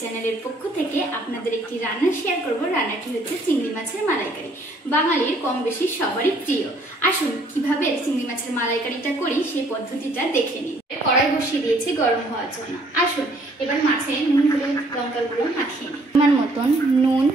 চ্যানেলের পক্ষ থেকে আপনাদের একটি রান্না শেয়ার করব। রান্নাটি হচ্ছে চিংড়ি মাছের মালাইকারি। বাঙালির কম বেশি সবারই প্রিয়। আসুন কিভাবে চিংড়ি মাছের মালাইকারিটা করি সেই পদ্ধতিটা দেখে নিন। কড়াই বসিয়ে দিয়েছি গরম হওয়ার জন্য। আসুন এবার মাছে নুন হলুদ লঙ্কার গুঁড়ো মাখিয়ে নিই। পরিমাণ মতন নুন,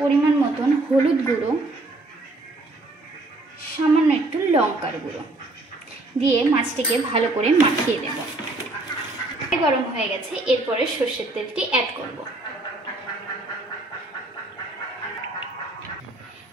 পরিমাণ মতন হলুদ গুঁড়ো, সামান্য একটু লঙ্কার গুঁড়ো দিয়ে মাছটিকে ভালো করে মাখিয়ে দেব। গরম হয়ে গেছে, এরপরে সর্ষের তেলটি অ্যাড করব।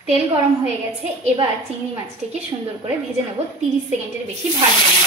তেল গরম হয়ে গেছে, এবার চিংড়ি মাছটিকে সুন্দর করে ভেজে নেব। 30 সেকেন্ডের বেশি ভাজবো না।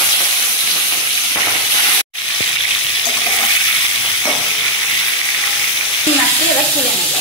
মাছটি এবার তুলে নেব।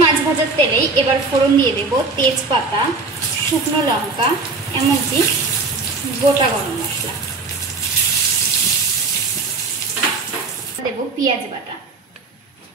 মাছ ভাজার তেলেই এবার ফোড়ন দিয়ে দেব তেজপাতা, শুকনো লঙ্কা, এমনকি গোটা গরম মশলা। দেব পেঁয়াজ বাটা।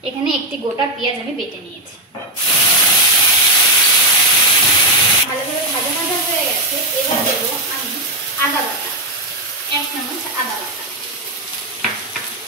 এখানে একটি গোটা পেঁয়াজ আমি বেটে নিয়েছি। ভালোভাবে ভাজা ভাজা হয়ে গেছে, এবার দেব আমি আদা বাটা, 1 চামচ আদা বাটা।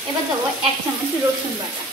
এবার দেবো 1 চামচ রসুন বাটা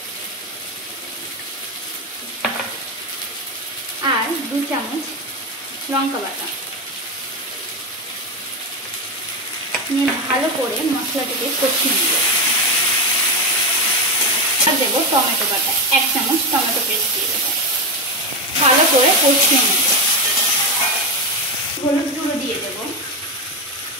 আর 2 চামচ লঙ্কা বাটা নিয়ে ভালো করে মশলাটিকে কষিয়ে নেব। আর দেবো টমেটো বাটা, 1 চামচ টমেটো পেস্ট দিয়ে দেবো। ভালো করে কষিয়ে নেব। হলুদ গুঁড়ো দিয়ে দেবো,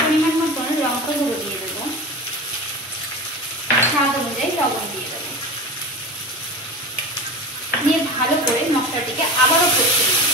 পরিমাণ মতন লঙ্কা গুঁড়ো দিয়ে দেবো, স্বাদ অনুযায়ী লবণ দিয়ে দেবো। দিয়ে ভালো করে মশলাটিকে আবারও কষিয়ে নেব।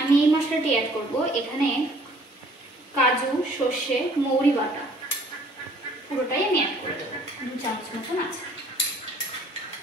আমি এই মশলাটি অ্যাড করব। এখানে কাজু, সর্ষে, মৌরি বাটা পুরোটাই আমি অ্যাড করে দেবো। 2 চামচ মতন আছে।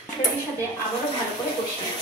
মশলাটির সাথে আবারও ভালো করে কষিয়ে নেব।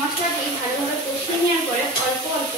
মশলাটি ভালোভাবে কষিয়ে নেওয়ার পরে অল্প অল্প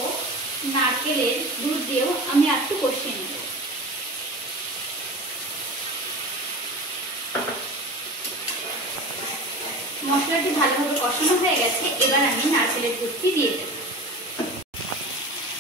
নারকেলের দুধ দিয়েও আমি একটু কষিয়ে নেব। মশলাটি ভালোভাবে কষানো হয়ে গেছে, এবার আমি নারকেলের দুধটি দিয়ে দেব।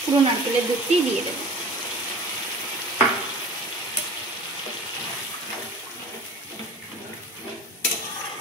পুরো নারকেলের দুধটি দিয়ে দেব।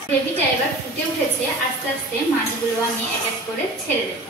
গ্রেভিটা এবার ফুটে উঠেছে, আস্তে আস্তে মাছগুলো আমি এক এক করে ছেড়ে দেব।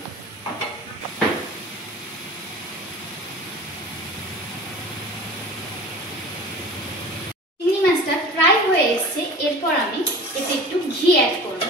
চিংড়ি মাছটা ফ্রাই হয়ে এসছে, এরপর আমি এতে একটু ঘি অ্যাড করব।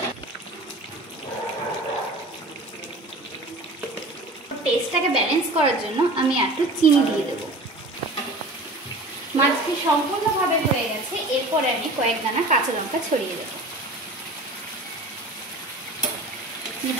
টেস্টটাকে ব্যালেন্স করার জন্য আমি একটু চিনি দিয়ে দেব। মাছটি সম্পূর্ণভাবে হয়ে গেছে, এরপরে আমি কয়েক দানা কাঁচা লঙ্কা ছড়িয়ে দেব।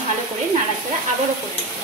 ভালো করে নাড়াচাড়া আবারও করে নেব।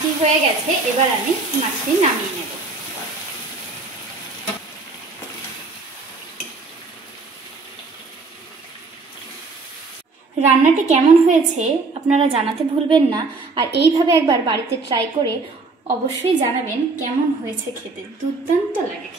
ঠিক হয়ে গেছে, এবার আমি মাছটি নামিয়ে নেব। রান্নাটি কেমন হয়েছে আপনারা জানাতে ভুলবেন না। আর এইভাবে একবার বাড়িতে ট্রাই করে অবশ্যই জানাবেন কেমন হয়েছে খেতে। দুর্দান্ত লাগে।